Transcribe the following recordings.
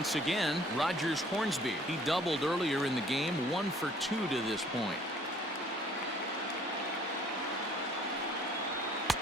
Once again, Rogers Hornsby. He doubled earlier in the game, 1 for 2 to this point.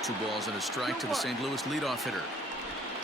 2 balls and a strike to the St. Louis leadoff hitter.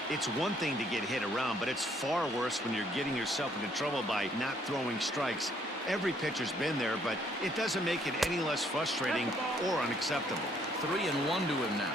It's one thing to get hit around, but it's far worse when you're getting yourself into trouble by not throwing strikes. Every pitcher's been there, but it doesn't make it any less frustrating or unacceptable. 3-1 to him now.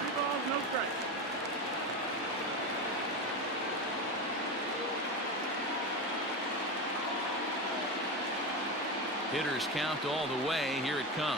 Hitters count all the way. Here it comes.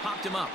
Popped him up.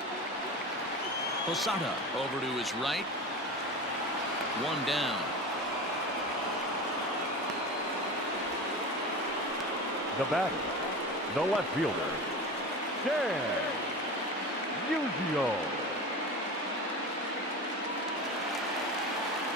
Posada over to his right. 1 down. The batter, the left fielder, Dan Musial.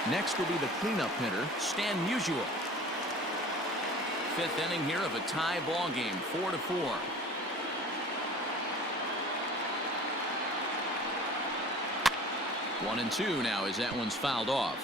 Next will be the cleanup hitter, Stan Musial. 5th inning here of a tie ball game, 4-4. One and 2 now as that one's fouled off.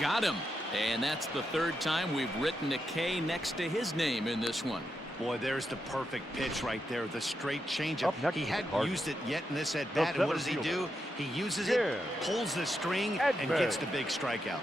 Got him. And that's the 3rd time we've written a K next to his name in this one. Boy, there's the perfect pitch right there. The straight changeup. He hadn't used it yet in this at bat. And what does he do? He uses it, pulls the string, and gets the big strikeout.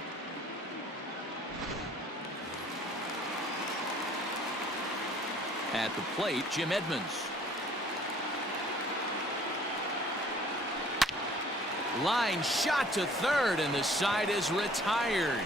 At the plate, Jim Edmonds. Line shot to 3rd, and the side is retired.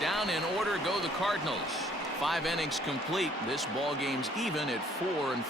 Down in order go the Cardinals. 5 innings complete. This ball game's even at 4-4.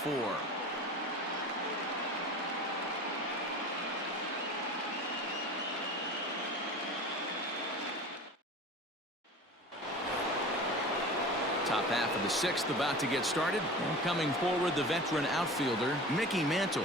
Top half of the 6th about to get started. And coming forward, the veteran outfielder, Mickey Mantle.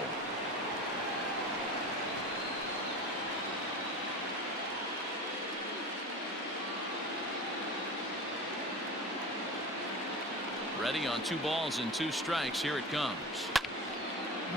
Ready on 2 balls and 2 strikes. Here it comes.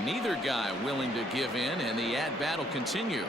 Neither guy willing to give in, and the at-bat will continue.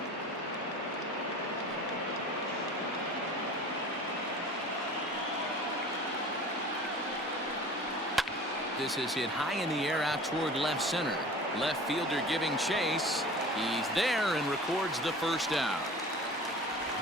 This is hit high in the air out toward left center. Left fielder giving chase. He's there and records the 1st out.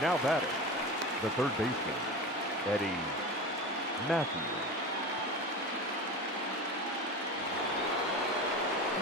Now batting, the 3rd baseman, Eddie Matthews.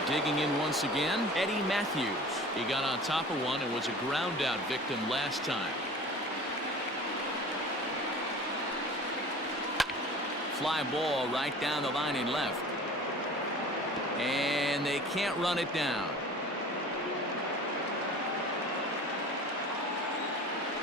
Digging in once again, Eddie Matthews. He got on top of one and was a ground out victim last time. Fly ball right down the line in left. And they can't run it down.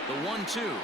The 1-2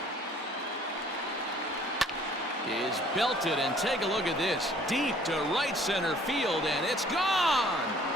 is belted, and take a look at this. Deep to right center field, and it's gone.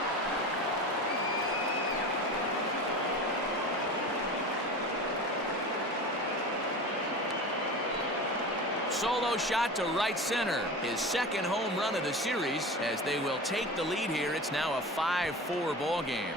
Solo shot to right center. His 2nd home run of the series. As they will take the lead here, it's now a 5-4 ball game.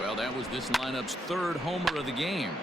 Well, that was this lineup's 3rd homer of the game.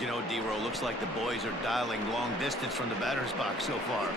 You know, D-Row, looks like the boys are dialing long distance from the batter's box so far.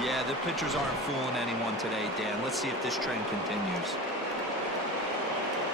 Yeah, the pitchers aren't fooling anyone today, Dan. Let's see if this trend continues.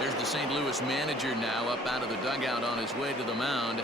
There's the St. Louis manager now up out of the dugout on his way to the mound.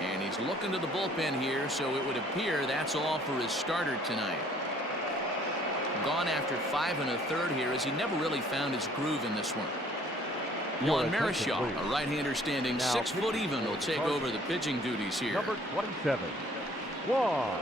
And he's looking to the bullpen here, so it would appear that's all for his starter tonight. Gone after 5 1/3 here, as he never really found his groove in this one. Juan Marichal, a right-hander standing 6 foot even, will take over the pitching duties here. Number 27, Juan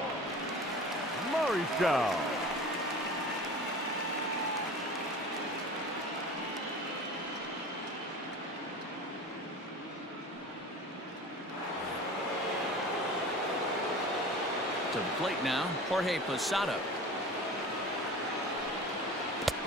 Marichal. To the plate now, Jorge Posada.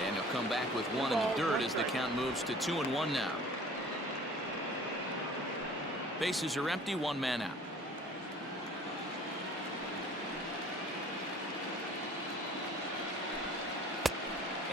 And he'll come back with 1 in the dirt as the count moves to 2-1 now. Bases are empty, 1 man out.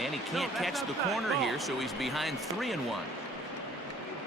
And he can't catch the corner here, so he's behind 3-1.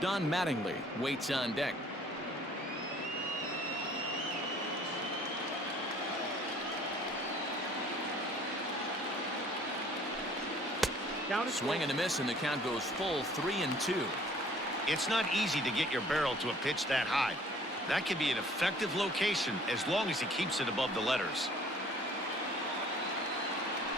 Don Mattingly waits on deck. Swing and a miss, and the count goes full 3-2. It's not easy to get your barrel to a pitch that high. That can be an effective location as long as he keeps it above the letters.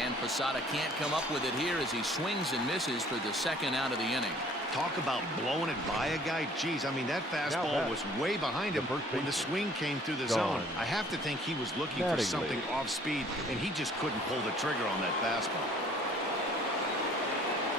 And Posada can't come up with it here as he swings and misses for the second out of the inning. Talk about blowing it by a guy. Geez, I mean, that fastball was way behind him when the swing came through the zone. I have to think he was looking for something off speed, and he just couldn't pull the trigger on that fastball.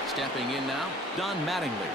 Stepping in now, Don Mattingly.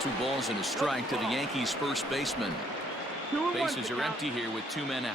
2 balls and a strike to the Yankees' first baseman. Bases are empty here with 2 men out.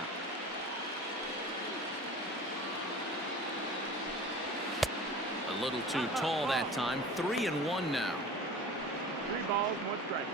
A little too tall that time. 3-1 now. 3 balls, 1 strike.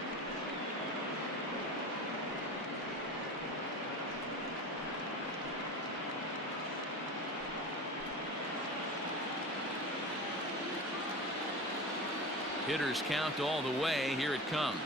Hitters count all the way. Here it comes.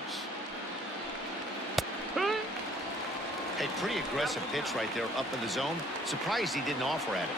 A pretty aggressive pitch right there up in the zone. Surprised he didn't offer at it.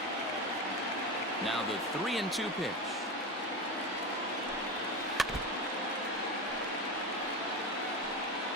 Now the 3-2 pitch.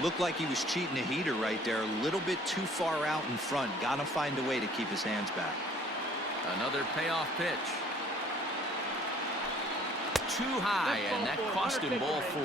Looked like he was cheating a heater right there. A little bit too far out in front. Gotta find a way to keep his hands back. Another payoff pitch. Too high, and that cost him ball 4.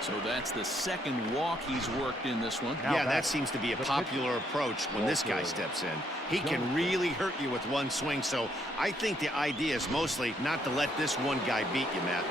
So that's the second walk he's worked in this one. Yeah, that seems to be a popular approach when this guy steps in. He can really hurt you with one swing, so I think the idea is mostly not to let this one guy beat you, Matt.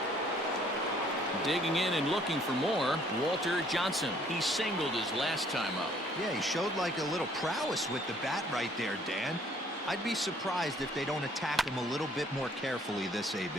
Digging in and looking for more, Walter Johnson. He singled his last time up. Yeah, he showed like a little prowess with the bat right there, Dan. I'd be surprised if they don't attack him a little bit more carefully this AB.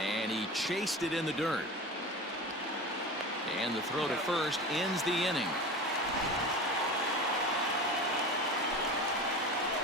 And he chased it in the dirt. And the throw to first ends the inning.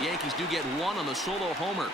Yankees do get 1 on the solo homer.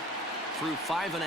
Through 5.5.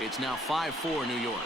It's now 5-4 New York.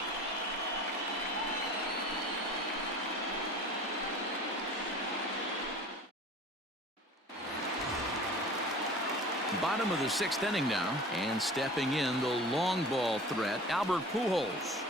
Bottom of the 6th inning now, and stepping in the long ball threat, Albert Pujols.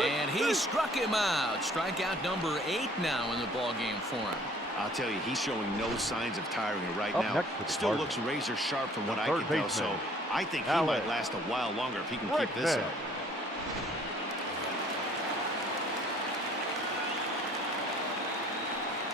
And he struck him out. Strikeout number 8 now in the ball game for him. I'll tell you, he's showing no signs of tiring right Up now. next to the Still Cardinals. looks razor sharp from what The I third can tell. baseman, So I think he Alex. might last a while longer if he can keep this up.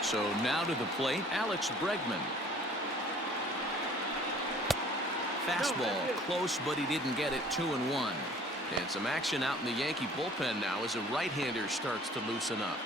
So now to the plate, Alex Bregman. Fastball close, but he didn't get it. 2-1. And some action out in the Yankee bullpen now as a right-hander starts to loosen up.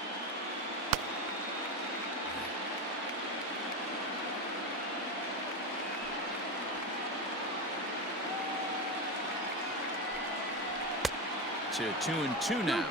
To 2-2 now.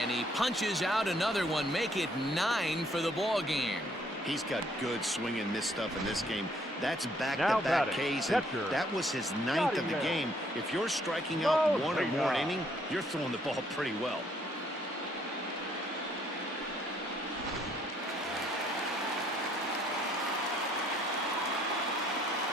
And he punches out another one, make it 9 for the ball game. He's got good swing and miss stuff in this game. That's Now back-to-back batting, Ks, and catcher. that was his 9th of the game. If you're striking out 1 or more an inning, you're throwing the ball pretty well.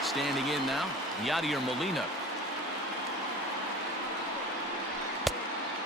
Standing in now, Yadier Molina.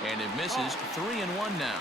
And it misses. 3-1 now.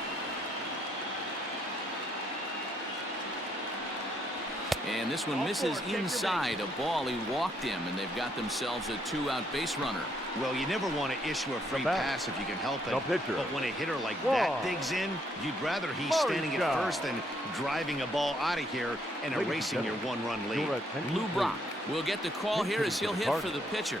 And this one misses inside a ball he walked him, and they've got themselves a 2-out base runner. Well, you never want to issue a free pass if you can help it. But when a hitter like that digs in, you'd rather he's standing at first than driving a ball out of here and erasing your one-run lead. Lou Brock will get the call here as he'll hit for the pitcher.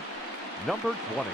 Number 20,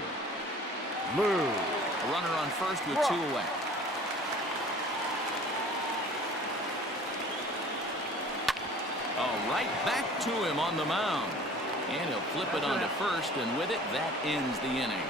Lou. A runner on first with 2 away. Oh, right back to him on the mound. And he'll flip it onto first, and with it, that ends the inning.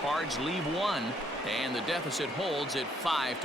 Cards leave 1, and the deficit holds at 5-4.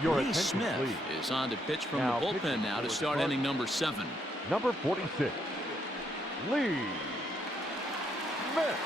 Lee Smith is on to pitch from the bullpen now to start inning number 7. Number 46, Lee Smith.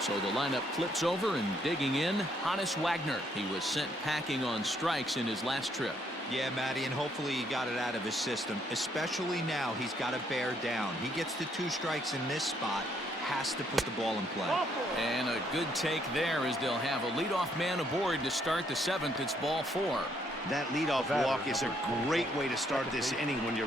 So the lineup flips over, and digging in, Hannes Wagner. He was sent packing on strikes in his last trip. Yeah, Matty, and hopefully he got it out of his system. Especially now, he's got to bear down. He gets the 2 strikes in this spot, has to put the ball in play. And a good take there as they'll have a leadoff man aboard to start the 7th. It's ball 4. That leadoff walk is a great way to start this inning when you're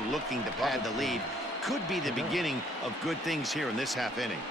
looking to pad the lead. Could be the beginning of good things here in this half inning.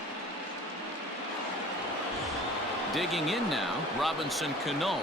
Digging in now, Robinson Cano.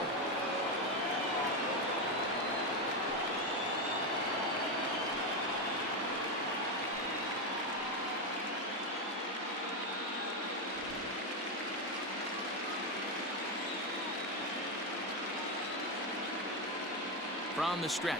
From the stretch.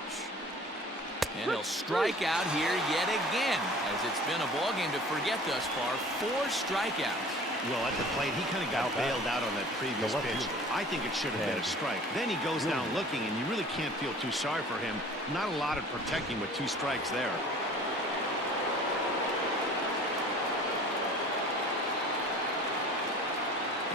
And he'll strike out here yet again, as it's been a ballgame to forget thus far. 4 strikeouts. Well, at the plate, he kind of got bailed out on that previous pitch. I think it should have been a strike. Then he goes down looking, and you really can't feel too sorry for him. Not a lot of protecting with 2 strikes there.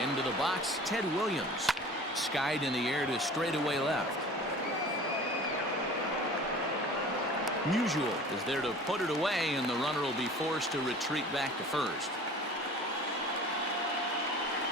Into the box, Ted Williams. Skied in the air to straightaway left. Musial is there to put it away, and the runner will be forced to retreat back to first.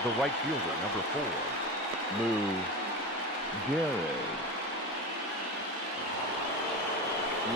The right fielder, number 4, Lou Gehrig.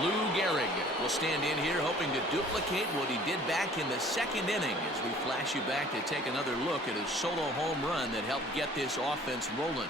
Lou Gehrig will stand in here hoping to duplicate what he did back in the 2nd inning, as we flash you back to take another look at his solo home run that helped get this offense rolling.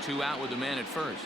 Two out with the man at first.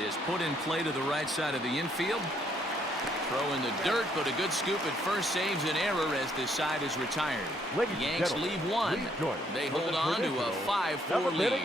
Is put in play to the right side of the infield. Throw in the dirt, but a good scoop at first saves an error as this side is retired. Yanks leave 1. They hold on to a 5-4 lead.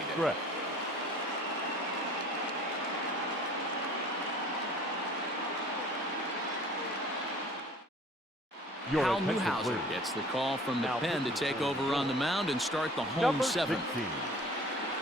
Hal Newhouser gets the call from the pen to take over on the mound and start the home 7th.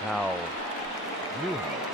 Hal Newhouser.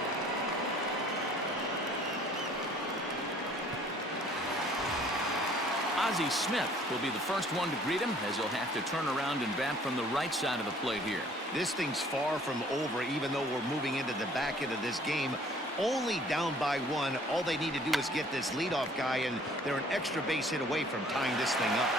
Ozzie Smith will be the first one to greet him, as he'll have to turn around and bat from the right side of the plate here. This thing's far from over, even though we're moving into the back end of this game. Only down by 1. All they need to do is get this leadoff guy, and they're an extra base hit away from tying this thing up.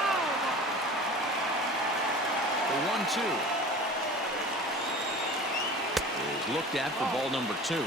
The 1-2 is looked at for ball number 2.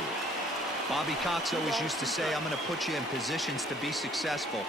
Bobby Cox always used to say, I'm going to put you in positions to be successful.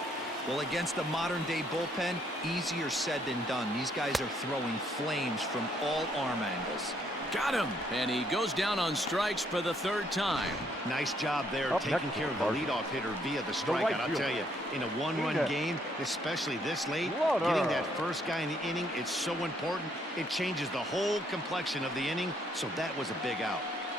Well, against the modern-day bullpen, easier said than done. These guys are throwing flames from all arm angles. Got him, and he goes down on strikes for the 3rd time. Nice job there, taking care of the leadoff hitter via the strikeout. I'll tell you, in a 1-run game, especially this late, getting that first guy in the inning, it's so important. It changes the whole complexion of the inning, so that was a big out.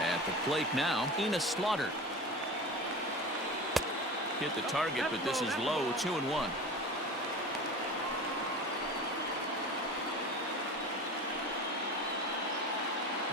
At the plate now, Enos Slaughter. Hit the target, but this is low, 2-1.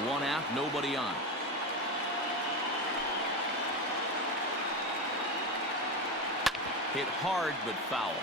One out, nobody on. Hit hard but foul.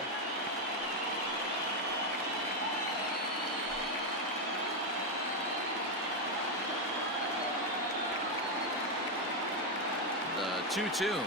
The 2-2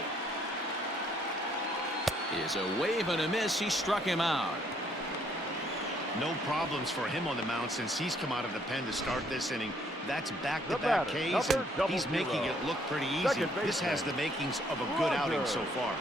is a wave and a miss. He struck him out. No problems for him on the mound since he's come out of the pen to start this inning. That's back-to-back Ks, and he's making it look pretty easy. This has the makings of a good outing so far.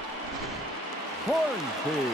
Hornsby.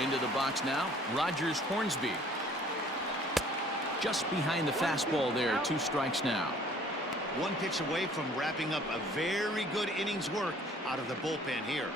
Into the box now, Rogers Hornsby. Just behind the fastball there, 2 strikes now. One pitch away from wrapping up a very good innings work out of the bullpen here.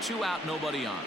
Two out, nobody on.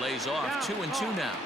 Lays off 2-2 now.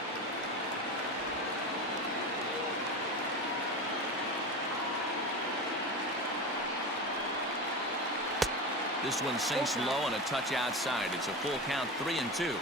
This one sinks low and a touch outside. It's a full count, 3-2.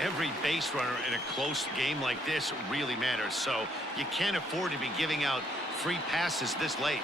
Every base runner in a close game like this really matters, so you can't afford to be giving out free passes this late.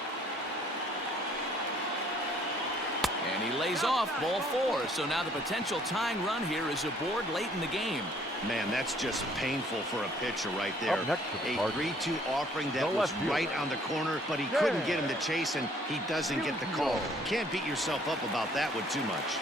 And he lays off, ball 4. So now the potential tying run here is aboard late in the game. Man, that's just painful for a pitcher right there. Up next to the A Cardinals, 3-2 offering that was right on the corner, but he couldn't get him to chase, and he doesn't get the call. Can't beat yourself up about that one too much.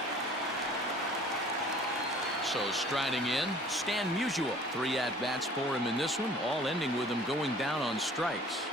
So striding in, Stan Musial. 3 at-bats for him in this one, all ending with him going down on strikes.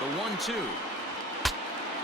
The 1-2.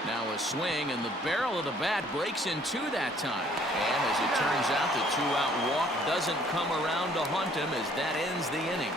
Now a swing, and the barrel of the bat breaks in 2 that time. And as it turns out, the 2-out walk doesn't come around to haunt him as that ends the inning.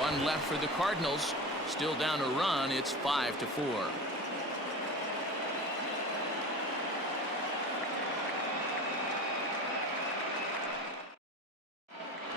1 left for the Cardinals. Still down a run. It's 5-4.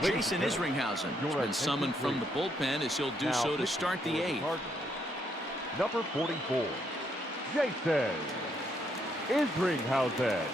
Jason Isringhausen has been summoned from the bullpen as he'll do so to start the 8th. Number 44, Jason Isringhausen.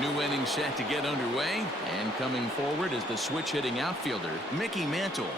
New inning set to get underway, and coming forward is the switch-hitting outfielder, Mickey Mantle.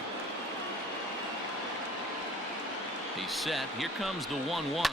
He's set. Here comes the 1-1.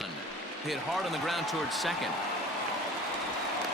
Hit hard on the ground towards second.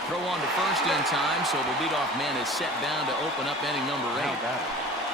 Throw on to first in time, so the leadoff man is set down to open up inning number 8.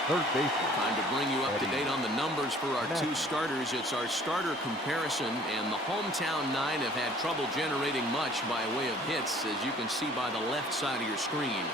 Third baseman. Time to bring you up to date on the numbers for our 2 starters. It's our starter comparison, and the hometown 9 have had trouble generating much by way of hits, as you can see by the left side of your screen.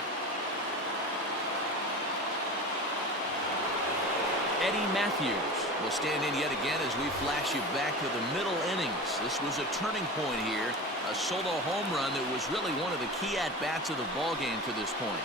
Eddie Matthews will stand in yet again as we flash you back to the middle innings. This was a turning point here, a solo home run that was really one of the key at-bats of the ballgame to this point.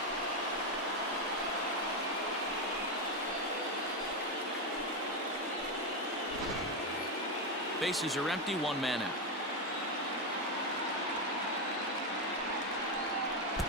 Bases are empty, 1 man out.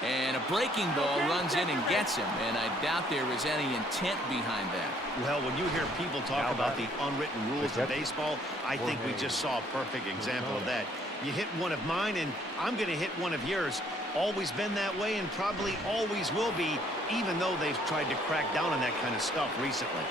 And a breaking ball runs in and gets him, and I doubt there is any intent behind that. Well, when you hear people talk about the unwritten rules of baseball, I think we just saw a perfect example of that. You hit one of mine, and I'm going to hit one of yours. Always been that way, and probably always will be, even though they've tried to crack down on that kind of stuff recently.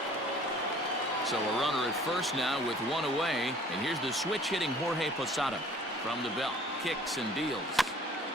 So a runner at first now with 1 away, and here's the switch-hitting Jorge Posada from the belt. Kicks and deals.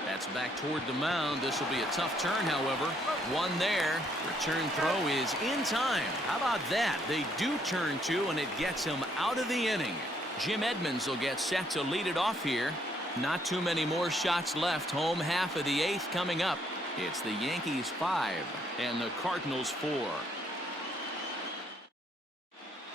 That's back toward the mound. This will be a tough turn, however. 1 there. Return throw is in time. How about that? They do turn 2, and it gets him out of the inning. Jim Edmonds will get set to lead it off here. Not too many more shots left. Home half of the 8th coming up. It's the Yankees 5 and the Cardinals 4.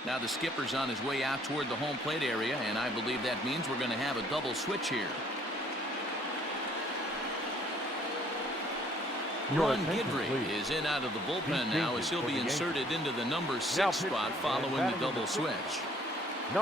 Now the skipper's on his way out toward the home plate area, and I believe that means we're going to have a double switch here. Ron Guidry is in out of the bullpen now as he'll be inserted into the number 6 spot following the double switch.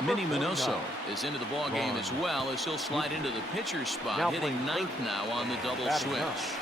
Minnie Minoso is into the ballgame as well as he'll slide into the pitcher's spot, hitting 9th now on the double switch.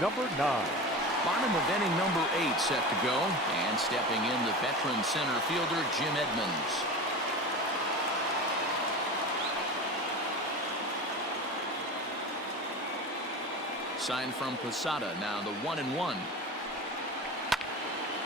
Number 9. Bottom of inning number 8 set to go, and stepping in the veteran center fielder Jim Edmonds. sign from Posada. Now the 1-1.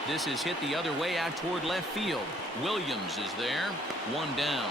This is hit the other way out toward left field. Williams is there. One down.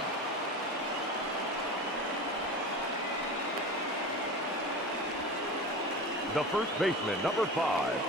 The first baseman, number 5,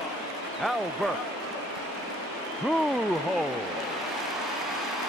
Albert Pujols.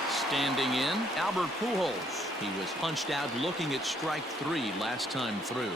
Standing in, Albert Pujols. He was punched out looking at strike 3 last time through.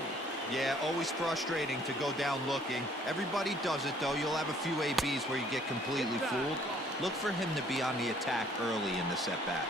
Yeah, always frustrating to go down looking. Everybody does it, though. You'll have a few ABs where you get completely fooled. Look for him to be on the attack early in the at-bat.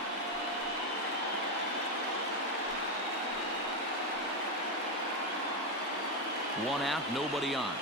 One out, nobody on.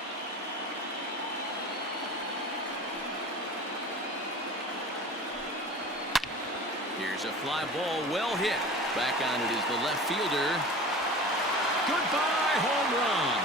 Here's a fly ball, well hit. Back on it is the left fielder. Goodbye, home run.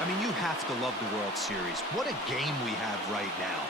I mean, you have to love the World Series. What a game we have right now.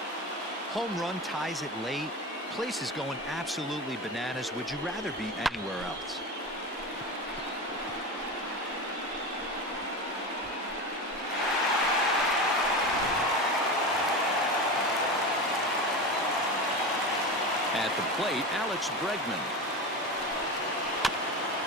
Home run ties it late. Place is going absolutely bananas. Would you rather be anywhere else? At the plate, Alex Bregman.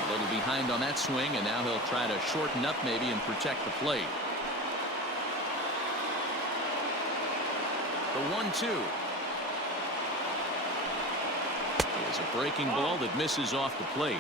A little behind on that swing, and now he'll try to shorten up maybe and protect the plate. The 1-2 is a breaking ball that misses off the plate.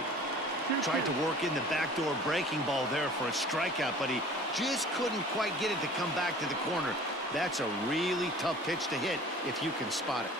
Tried to work in the backdoor breaking ball there for a strikeout, but he just couldn't quite get it to come back to the corner. That's a really tough pitch to hit if you can spot it.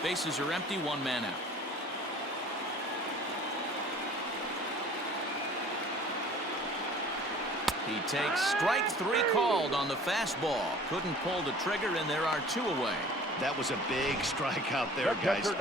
Bases are empty, one man out. He takes strike 3 called on the fastball. Couldn't pull the trigger, and there are 2 away. That was a big strikeout there, guys. The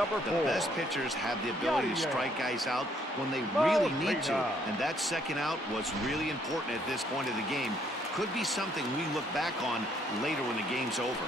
best pitchers have the ability to strike guys out when they really need to. And that second out was really important at this point of the game. Could be something we look back on later when the game's over.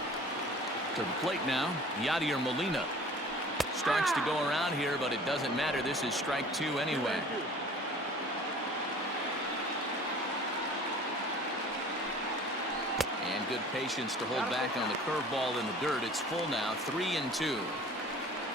To the plate now, Yadier Molina. Starts to go around here, but it doesn't matter. This is strike 2 anyway. And good patience to hold back on the curveball in the dirt. It's full now, 3-2.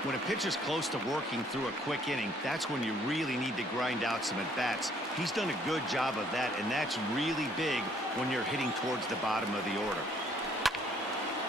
When a pitcher's close to working through a quick inning, that's when you really need to grind out some at-bats. He's done a good job of that, and that's really big when you're hitting towards the bottom of the order.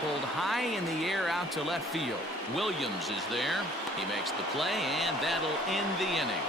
Pulled high in the air out to left field. Williams is there. He makes the play, and that'll end the inning.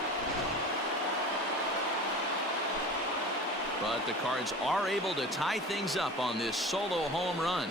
But the Cards are able to tie things up on this solo home run.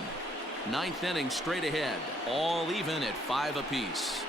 9th inning straight ahead, all even at 5 apiece.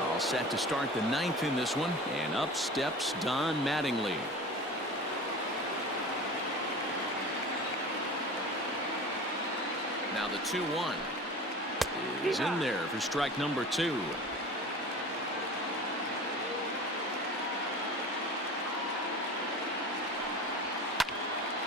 All set to start the 9th in this one, and up steps Don Mattingly. Now the 2-1 is in there for strike number 2.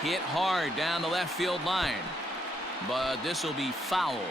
Hit hard down the left field line, but this will be fouled.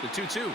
The 2-2.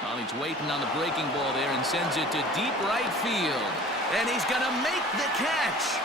Well, he's waiting on the breaking ball there and sends it to deep right field. And he's going to make the catch.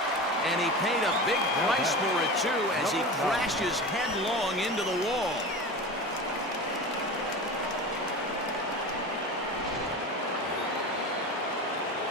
And he paid a big price for it, too, as he crashes headlong into the wall.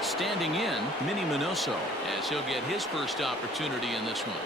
Standing in, Minnie Minoso, as he'll get his first opportunity in this one.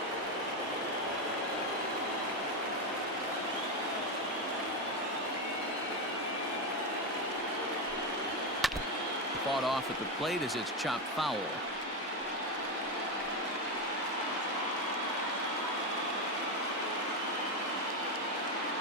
Fought off at the plate as it's chopped foul.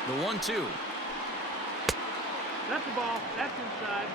The 1-2. That's the ball. That's inside.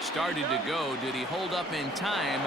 Started to go. Did he hold up in time?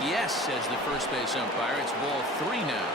Yes, says the first base umpire. It's ball 3 now.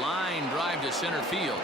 Line drive to center field.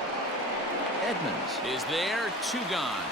Edmonds is there. 2 gone.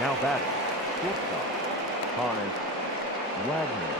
Now batting, shortstop, Hannes Wagner.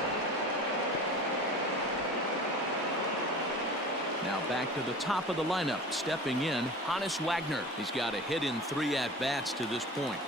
Now back to the top of the lineup. Stepping in, Hannes Wagner. He's got a hit in 3 at-bats to this point.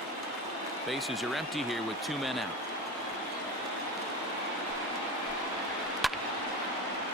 Bases are empty here with 2 men out.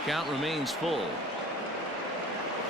Count remains full.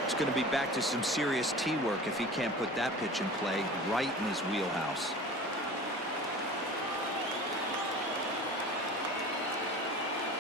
It's going to be back to some serious tee work if he can't put that pitch in play right in his wheelhouse.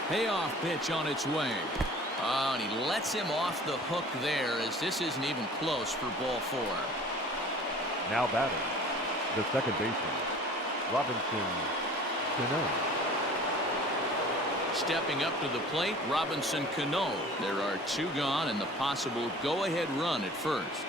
Payoff pitch on its way. Oh, and he lets him off the hook there as this isn't even close for ball 4. Now batting, the second baseman, Robinson Cano. Stepping up to the plate, Robinson Cano. There are 2 gone and the possible go-ahead run at first.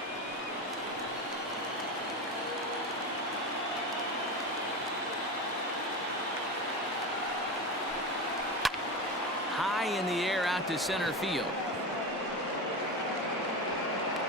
High in the air out to center field.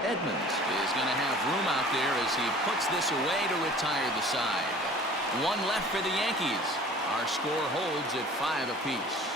Edmonds is going to have room out there as he puts this away to retire the side. 1 left for the Yankees. Our score holds at 5 apiece.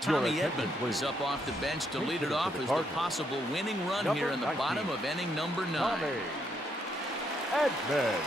Tommy Edmonds is up off the bench to lead it off as the possible winning run here in the bottom of inning number 9. Tommy Edmonds.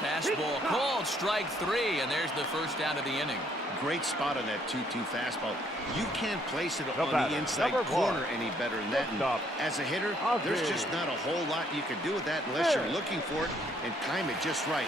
Fastball called, strike 3, and there's the first out of the inning. Great spot on that 2-2 fastball. You can't place it on batter, the inside number 1. corner any better than that. And as a hitter, there's just not a whole lot you can do with that unless you're looking for it and time it just right.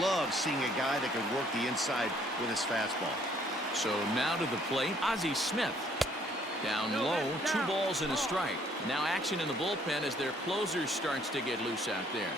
Love seeing a guy that can work the inside with his fastball. So now to the plate, Ozzie Smith. Down low, 2 balls and a strike. Now action in the bullpen as their closer starts to get loose out there.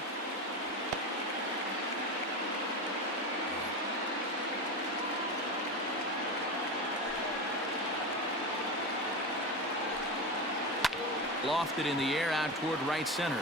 Lofted in the air out toward right center.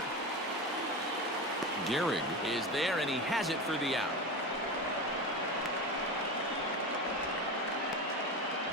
Gehrig is there and he has it for the out.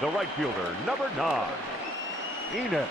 The right fielder, number 9, Enos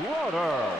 Slaughter.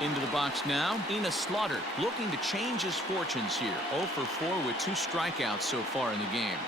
Into the box now, Enos Slaughter looking to change his fortunes here. 0 for 4 with 2 strikeouts so far in the game.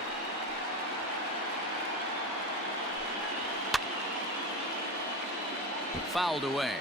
Fouled away.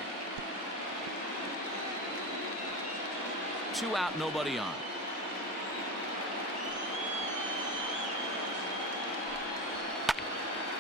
2 out, nobody on.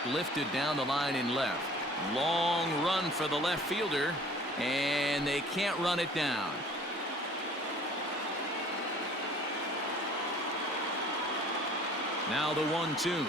Lifted down the line in left. Long run for the left fielder, and they can't run it down. Now the 1-2.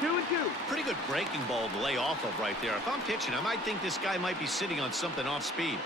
2-2. Pretty good breaking ball to lay off of right there. If I'm pitching, I might think this guy might be sitting on something off speed.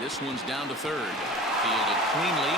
This one's down to third. Fielded cleanly.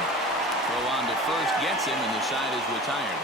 Throw on to first gets him, and the side is retired.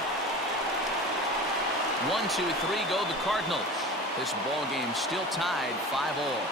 1-2-3 go the Cardinals. This ball game still tied 5-all.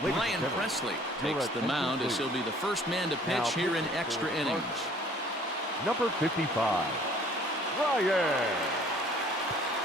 Ryan Presley takes the mound as he'll be the first man to pitch here in extra innings. Number 55, Ryan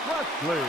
Presley.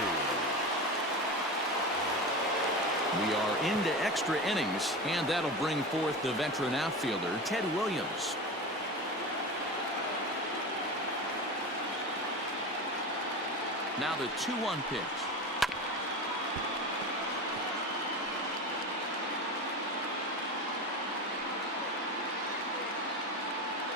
We are into extra innings, and that'll bring forth the veteran outfielder, Ted Williams. Now the 2-1 pitch.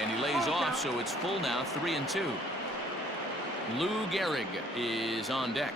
And he lays off, so it's full now, 3-2. Lou Gehrig is on deck.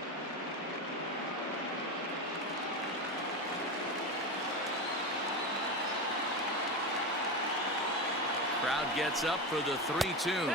Crowd gets up for the 3-2.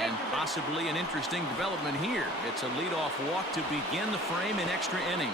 And possibly an interesting development here. It's a leadoff walk to begin the frame in extra innings.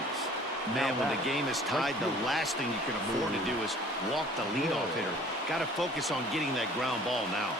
Man, when the game is tied, the last thing you can afford to do is walk the leadoff hitter. Got to focus on getting that ground ball now.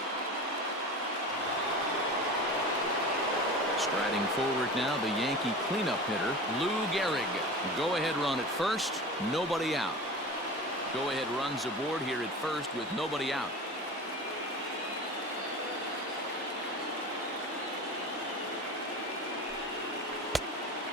Striding forward now, the Yankee cleanup hitter, Lou Gehrig. Go-ahead run at first, nobody out. Go-ahead runs aboard here at first with nobody out.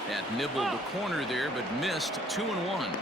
That nibbled the corner there, but missed. 2-1.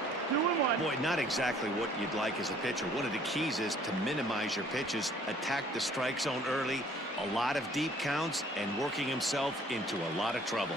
Boy, not exactly what you'd like as a pitcher. One of the keys is to minimize your pitches, attack the strike zone early, a lot of deep counts, and working himself into a lot of trouble.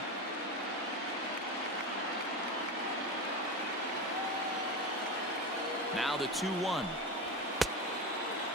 Now the 2-1.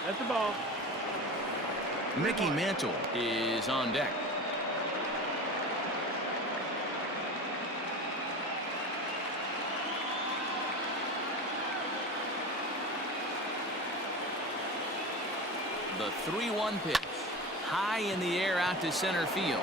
That's the ball. Mickey Mantle is on deck. The 3-1 pitch. High in the air out to center field.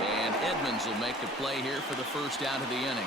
And Edmonds will make the play here for the first out of the inning.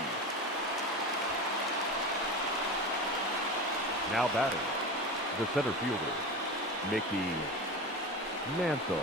Now batting, the center fielder, Mickey Mantle.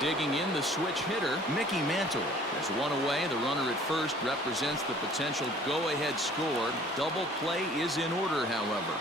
Digging in the switch hitter, Mickey Mantle. There's one away. The runner at first represents the potential go-ahead score. Double play is in order, however.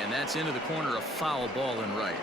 And that's into the corner, a foul ball in right.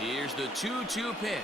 Here's the 2-2 pitch.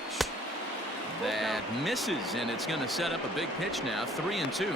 That misses, and it's going to set up a big pitch now, 3-2.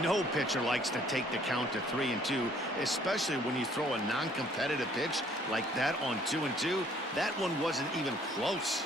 No pitcher likes to take the count to 3-2, especially when you throw a non-competitive pitch like that on 2-2. That one wasn't even close.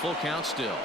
Full count still.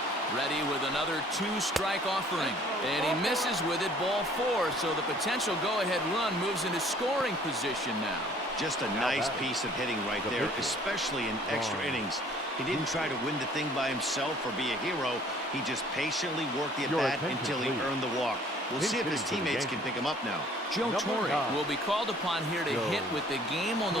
Ready with another 2-strike offering. And he misses with it, ball 4. So the potential go-ahead run moves into scoring position now. Just a nice piece of hitting right there, especially in extra innings. He didn't try to win the thing by himself or be a hero. He just patiently worked the at-bat until he earned the walk. We'll see if his teammates can pick him up now. Joe Torre will be called upon here to hit with the game on the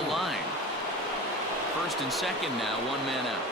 line. First and second now, one man out.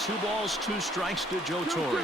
Two balls, 2 strikes to Joe Torre.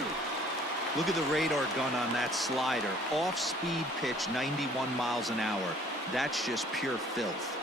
Look at the radar gun on that slider. Off-speed pitch, 91 miles an hour. That's just pure filth.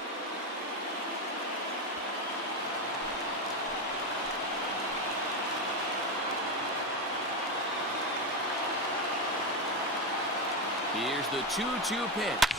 Here's the 2-2 pitch.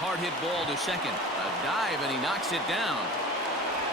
Hard hit ball to second. A dive, and he knocks it down.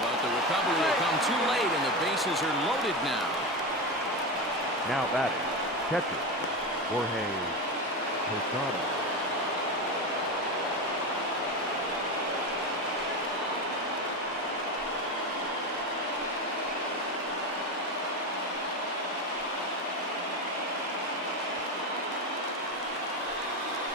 But the recovery will come too late, and the bases are loaded now. Now batting, catcher, Jorge Posada.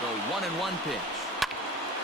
The 1-1 pitch.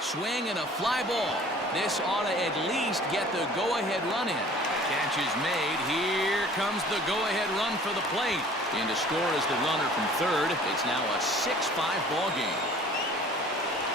Swing and a fly ball. This ought to at least get the go-ahead run in. Catch is made. Here comes the go-ahead run for the plate. And to score is the runner from third. It's now a 6-5 ball game.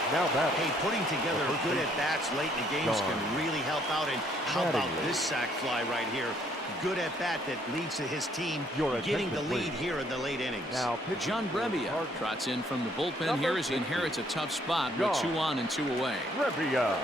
Now batting. Hey, putting together good at-bats late in the games can really help out. And how about this sac fly right here? Good at-bat that leads to his team getting the lead here in the late innings. Now John Brebbia trots in from the bullpen here as he inherits a tough spot with 2 on and 2 away. Brebbia.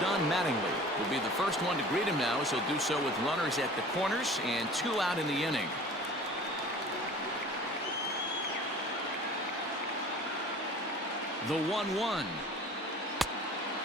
Don Mattingly will be the first one to greet him now, as he'll do so with runners at the corners and 2 out in the inning. The 1-1.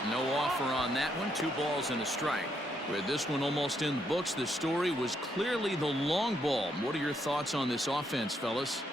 No offer on that one. 2 balls and a strike. With this one almost in the books, the story was clearly the long ball. What are your thoughts on this offense, fellas?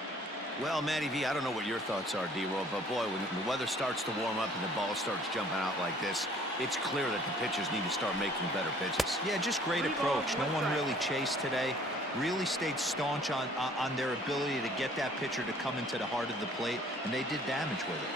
Well, Matty V, I don't know what your thoughts are, D-Roll, but boy, when the weather starts to warm up and the ball starts jumping out like this, it's clear that the pitchers need to start making better pitches. Yeah, just great approach. No one really chased today. Really stayed staunch on their ability to get that pitcher to come into the heart of the plate, and they did damage with it.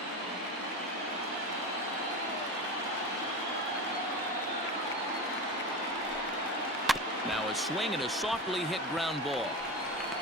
Now a swing and a softly hit ground ball.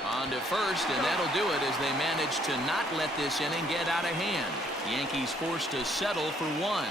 On to first, and that'll do it as they manage to not let this inning get out of hand. Yankees forced to settle for 1.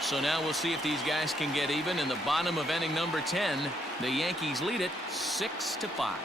So now we'll see if these guys can get even in the bottom of inning number 10. The Yankees lead it 6-5.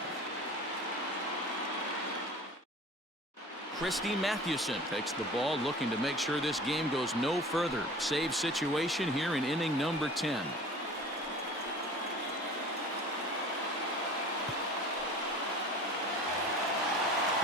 Christy Mathewson takes the ball, looking to make sure this game goes no further. Save situation here in inning number 10.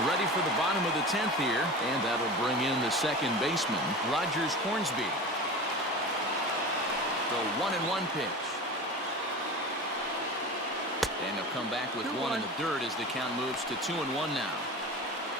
Ready for the bottom of the 10th here, and that'll bring in the second baseman, Rogers Hornsby. The 1-1 pitch. And he'll come back with 1 in the dirt as the count moves to 2-1 now.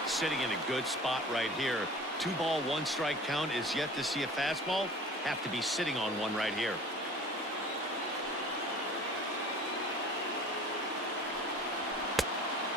Sitting in a good spot right here. 2 ball, 1 strike count is yet to see a fastball. Have to be sitting on 1 right here.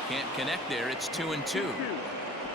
Can't connect there. It's 2-2.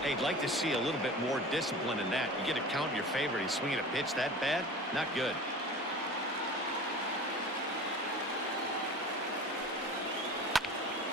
Hey, I'd like to see a little bit more discipline in that. You get a count in your favor. He's swinging a pitch that bad. Not good.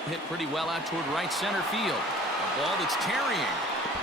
Hit pretty well out toward right center field. A ball that's carrying,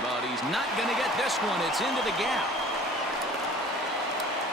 but he's not going to get this one. It's into the gap.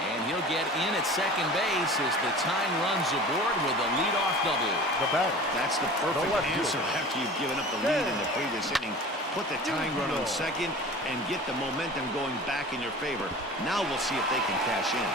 And he'll get in at second base as the time runs aboard with a leadoff double. The batter. That's the perfect answer after you've given up the lead in the previous inning. Put the tying run on second and get the momentum going back in your favor. Now we'll see if they can cash in.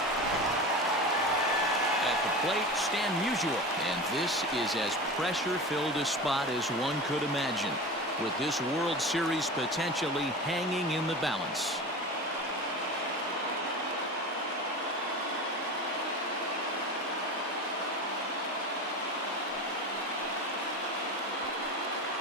At the plate, Stan Musial. And this is as pressure-filled a spot as one could imagine, with this World Series potentially hanging in the balance.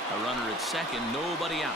A runner at second, nobody out.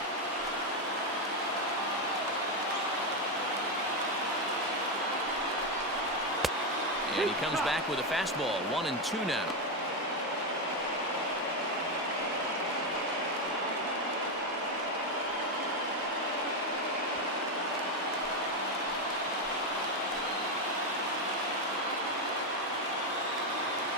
And he comes back with a fastball. 1-2 now.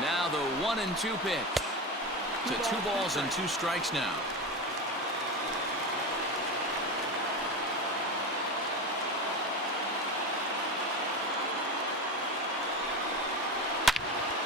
Now the 1-2 pitch. To 2 balls and 2 strikes now.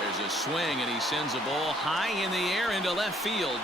There's a swing, and he sends a ball high in the air into left field.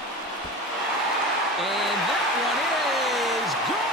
And that one is gone!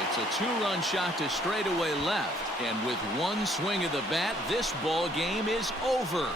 It's a 2-run shot to straightaway left, and with 1 swing of the bat, this ball game is over.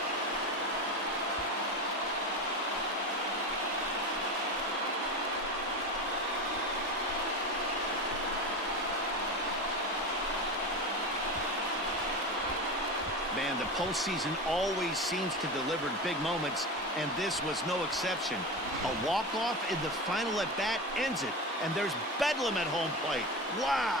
Man, the postseason always seems to deliver big moments, and this was no exception. A walk-off in the final at-bat ends it, and there's bedlam at home plate. Wow!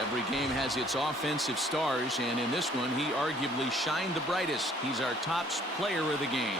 Every game has its offensive stars, and in this one, he arguably shined the brightest. He's our top player of the game.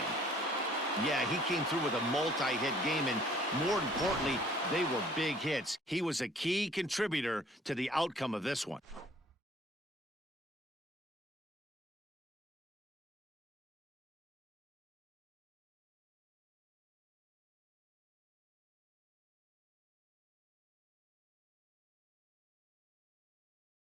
Yeah, he came through with a multi-hit game, and more importantly, they were big hits. He was a key contributor to the outcome of this one.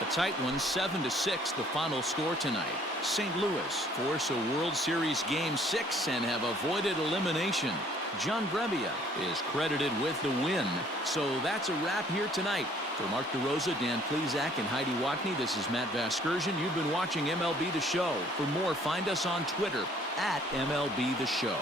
A tight one, 7-6, the final score tonight. St. Louis force a World Series Game 6 and have avoided elimination. John Brebbia is credited with the win. So that's a wrap here tonight. For Mark DeRosa, Dan Plesac, and Heidi Watney, this is Matt Vasgersian. You've been watching MLB The Show. For more, find us on Twitter at MLB The Show.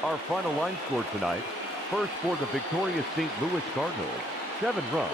Our final line score tonight. First for the victorious St. Louis Cardinals. 7 runs,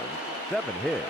7 hits,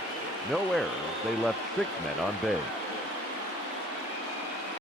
no errors. They left 6 men on base.